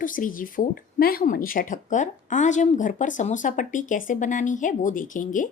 To Shriji food. मैं हूं मनीषा ठक्कर। आज हम घर पर समोसा पट्टी कैसे बनानी है वो देखेंगे।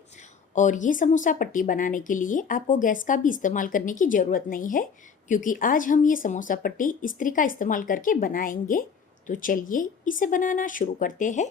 और ये समोसा पट्टी बनाने के लिए आपको गैस का भी इस्तेमाल करने की ज़रूरत नहीं है, क्योंकि आज हम ये समोसा पट्टी इस्त्री का इस्तेमाल करके बनाएंगे। तो चलिए इसे बनाना शुरू करते हैं।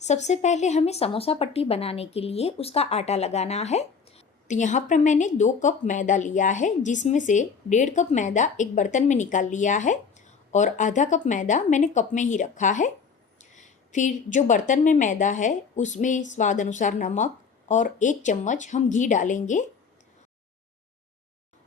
सबसे पहले हमें समोसा पट्टी बनाने के लिए उसका आटा लगाना है। तो यहाँ पर मैंने 2 कप मैदा लिया है, जिसमें से 1.5 कप मैदा एक बर्तन में निकाल लिया है और आधा कप मैदा मैंने कप में ही रखा है। फिर जो बर्तन में मैदा है उसमें स्वाद अनुसार नमक और 1 चम्मच हम घी डालेंगे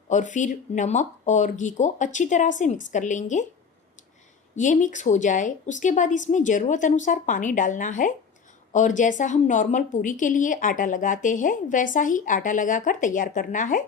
और फिर नमक और घी को अच्छी तरह से मिक्स कर लेंगे। ये मिक्स हो जाए उसके बाद इसमें ज़रूरत अनुसार पानी डालना है और जैसा हम नॉर्मल पूरी के लिए आटा लगाते हैं वैसा ही आटा लगाकर तैयार करना है।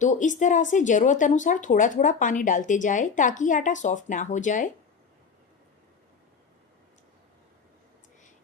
तो इस तरह से ज़रूरत अनुसार थोड़ा थोड़ा पानी डालते जाए ताकि आटा सॉफ्ट ना हो जाए।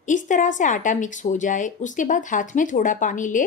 इस तरह से आटा मिक्स हो जाए उसके बाद हाथ में थोड़ा पानी ले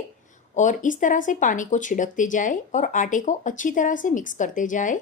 और इस तरह से पानी को छिड़कते जाए और आटे को अच्छी तरह से मिक्स करते जाए।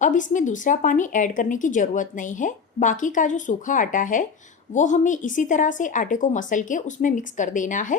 अब इसमें दूसरा पानी ऐड करने की ज़रूरत नहीं है। बाकी का जो सूखा आटा है वो हमें इसी तरह से आटे को मसल के उसमें मिक्स कर देना है।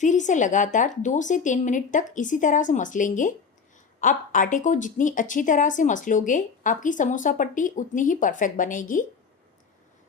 फिर इसे लगातार 2 से 3 मिनट तक इसी तरह से मसलेंगे। आप आटे को जितनी अच्छी तरह से मसलोगे आपकी समोसा पट्टी उतनी ही परफेक्ट बनेगी।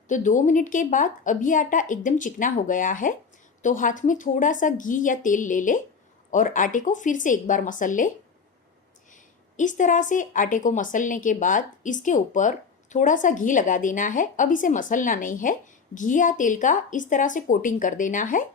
तो 2 मिनट के बाद अभी आटा एकदम चिकना हो गया है, तो हाथ में थोड़ा सा घी या तेल ले ले और आटे को फिर से एक बार मसल ले। इस तरह से आटे को मसलने के बाद इसके ऊपर थोड़ा सा घी लगा देना है। अब इसे मसलना नहीं है, घी या तेल का इस तरह से कोटिंग कर देना है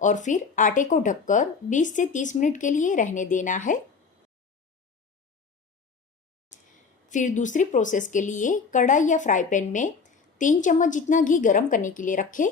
और फिर आटे को ढककर 20 से 30 मिनट के लिए रहने देना है। फिर दूसरी प्रोसेस के लिए कढ़ाई या फ्राई पैन में 3 चम्मच जितना घी गरम करने के लिए रखें।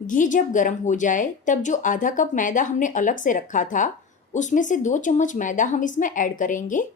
घी जब गरम हो जाए तब जो आधा कप मैदा हमने अलग से रखा था उसमें से 2 चम्मच मैदा हम इसमें ऐड करेंगे।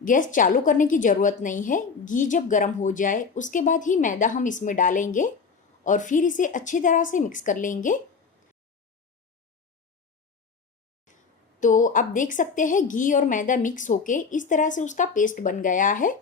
गैस चालू करने की ज़रूरत नहीं है। घी जब गर्म हो जाए उसके बाद ही मैदा हम इसमें डालेंगे और फिर इसे अच्छी तरह से मिक्स कर लेंगे। तो आप देख सकते हैं घी और मैदा मिक्स होके इस तरह से उसका पेस्ट बन गया है।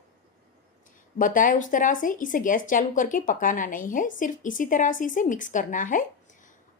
बताया उस तरह से इसे गैस चालू करके पकाना नहीं है, सिर्फ इसी तरह से इसे मिक्स करना है।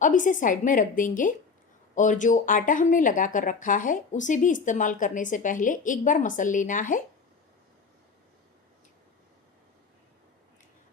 अब इसे साइड में रख देंगे और जो आटा हमने लगा कर रखा है उसे भी इस्तेमाल करने से पहले एक बार मसल लेना है।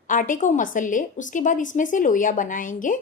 आटे को मसल ले उसके बाद इसमें से लोइयां बनाएंगे।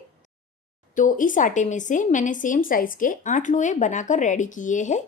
तो इस आटे में से मैंने सेम साइज के 8 लोए बनाकर रेडी किए हैं।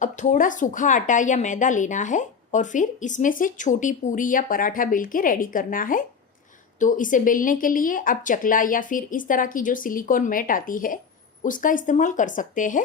अब थोड़ा सूखा आटा या मैदा लेना है और फिर इसमें से छोटी पूरी या पराठा बेल के रेडी करना है। तो इसे बेलने के लिए आप चकला या फिर इस तरह की जो सिलिकॉन मैट आती है उसका इस्तेमाल कर सकते हैं।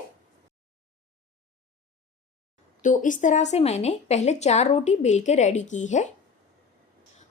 तो इस तरह से मैंने पहले 4 रोटी बेल के रेडी की है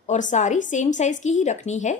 और सारी सेम साइज की ही रखनी है।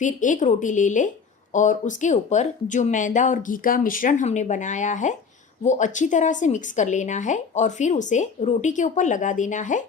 फिर एक रोटी ले ले और उसके ऊपर जो मैदा और घी का मिश्रण हमने बनाया है वो अच्छी तरह से मिक्स कर लेना है और फिर उसे रोटी के ऊपर लगा देना है।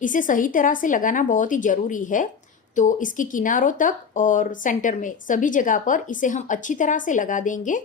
इसे सही तरह से लगाना बहुत ही ज़रूरी है। तो इसके किनारों तक और सेंटर में सभी जगह पर इसे हम अच्छी तरह से लगा देंगे।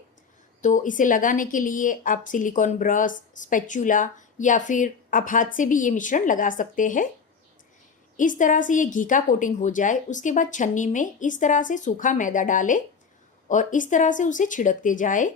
तो इसे लगाने के लिए आप सिलिकॉन ब्रश, स्पैचुला या फिर आप हाथ से भी ये मिश्रण लगा सकते हैं। इस तरह से ये घी का कोटिंग हो जाए उसके बाद छन्नी में इस तरह से सूखा मैदा डालें और इस तरह से उसे छिड़कते जाए।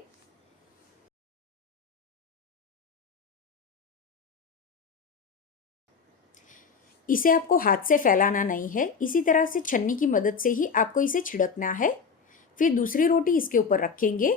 इसे आपको हाथ से फैलाना नहीं है, इसी तरह से छन्नी की मदद से ही आपको इसे छिड़कना है। फिर दूसरी रोटी इसके ऊपर रखेंगे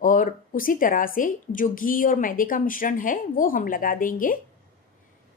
और उसी तरह से जो घी और मैदे का मिश्रण है वो हम लगा देंगे।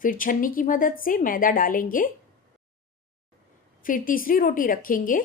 फिर छन्नी की मदद से मैदा डालेंगे। फिर तीसरी रोटी रखेंगे।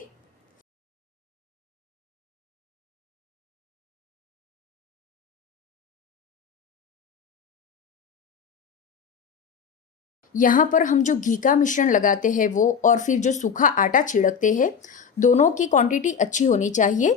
यहाँ पर हम जो घी का मिश्रण लगाते हैं वो और फिर जो सूखा आटा छिड़कते हैं दोनों की क्वांटिटी अच्छी होनी चाहिए,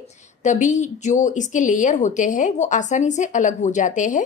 तभी जो इसके लेयर होते हैं वो आसानी से अलग हो जाते हैं।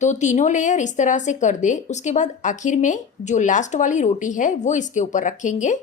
तो तीनों लेयर इस तरह से कर दे उसके बाद आखिर में जो लास्ट वाली रोटी है वो इसके ऊपर रखेंगे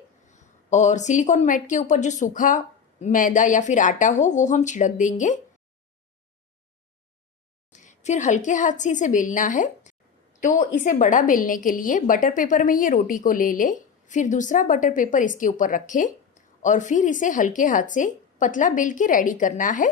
और सिलिकॉन मैट के ऊपर जो सूखा मैदा या फिर आटा हो वो हम छिड़क देंगे। फिर हल्के हाथ से इसे बेलना है। तो इसे बड़ा बेलने के लिए बटर पेपर में ये रोटी को ले ले, फिर दूसरा बटर पेपर इसके ऊपर रखे और फिर इसे हल्के हाथ से पतला बेल के रेडी करना है।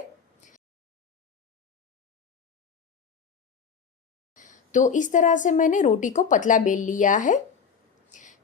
तो इस तरह से मैंने रोटी को पतला बेल लिया है।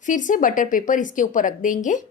फिर से बटर पेपर इसके ऊपर रख देंगे।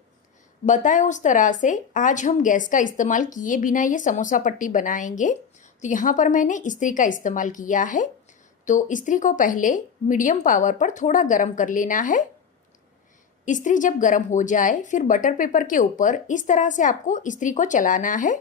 बताए उस तरह से आज हम गैस का इस्तेमाल किए बिना ये समोसा पट्टी बनाएंगे। तो यहाँ पर मैंने इस्त्री का इस्तेमाल किया है। तो इस्त्री को पहले मीडियम पावर पर थोड़ा गर्म कर लेना है। इस्त्री जब गर्म हो जाए फिर बटर पेपर के ऊपर इस तरह से आपको इस्त्री को चलाना है।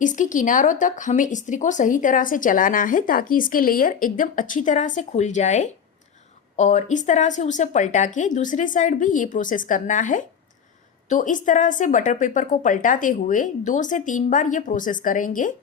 इसके किनारों तक हमें इस्त्री को सही तरह से चलाना है ताकि इसके लेयर एकदम अच्छी तरह से खुल जाए। और इस तरह से उसे पलटा के दूसरी साइड भी ये प्रोसेस करना है। तो इस तरह से बटर पेपर को पलटाते हुए 2 से 3 बार ये प्रोसेस करेंगे।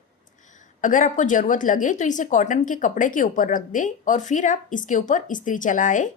अगर आपको ज़रूरत लगे तो इसे कॉटन के कपड़े के ऊपर रख दें और फिर आप इसके ऊपर इस्त्री चलाएं।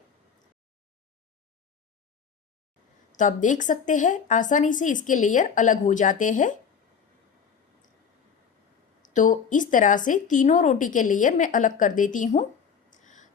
तो आप देख सकते हैं आसानी से इसके लेयर अलग हो जाते हैं। तो इस तरह से तीनों रोटी के लेयर मैं अलग कर देती हूँ।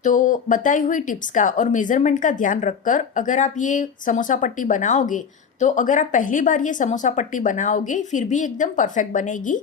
तो बताई हुई टिप्स का और मेज़रमेंट का ध्यान रखकर अगर आप ये समोसा पट्टी बनाओगे तो अगर आप पहली बार ये समोसा पट्टी बनाओगे फिर भी एकदम परफेक्ट बनेगी।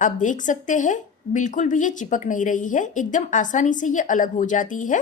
आप देख सकते हैं बिल्कुल भी ये चिपक नहीं रही है, एकदम आसानी से ये अलग हो जाती है।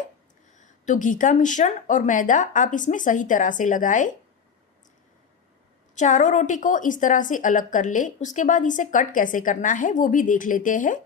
तो घी का मिश्रण और मैदा आप इसमें सही तरह से लगाए। चारों रोटी को इस तरह से अलग कर ले। उसके बाद इसे कट कैसे करना है वो भी देख लेते हैं।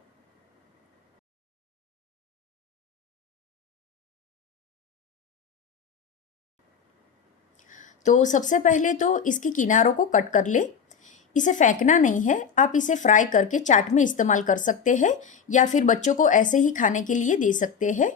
तो सबसे पहले तो इसके किनारों को कट कर ले। इसे फेंकना नहीं है, आप इसे फ्राई करके चाट में इस्तेमाल कर सकते हैं या फिर बच्चों को ऐसे ही खाने के लिए दे सकते हैं।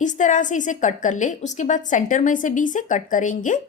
इस तरह से इसे कट कर ले। उसके बाद सेंटर में से भी इसे कट करेंगे।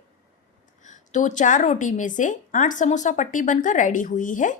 तो 4 रोटी में से 8 समोसा पट्टी बनकर रेडी हुई है।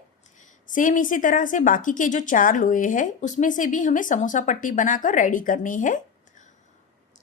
सेम इसी तरह से बाकी के जो 4 लोए हैं उसमें से भी हमें समोसा पट्टी बनाकर रेडी करनी है।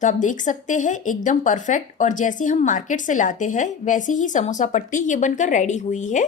तो आप देख सकते हैं एकदम परफेक्ट और जैसे हम मार्केट से लाते हैं वैसी ही समोसा पट्टी ये बनकर रेडी हुई है।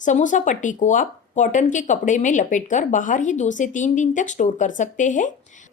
समोसा पट्टी को आप कॉटन के कपड़े में लपेटकर बाहर ही 2 से 3 दिन तक स्टोर कर सकते हैं।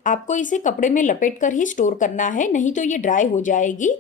आपको इसे कपड़े में लपेटकर ही स्टोर करना है, नहीं तो ये ड्राई हो जाएगी।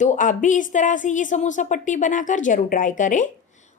तो आप भी इस तरह से ये समोसा पट्टी बनाकर ज़रूर ट्राई करें।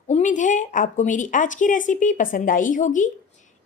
उम्मीद है आपको मेरी आज की रेसिपी पसंद आई होगी।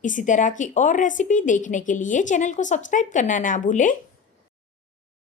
इसी तरह की और रेसिपी देखने के लिए चैनल को सब्सक्राइब करना ना भूलें।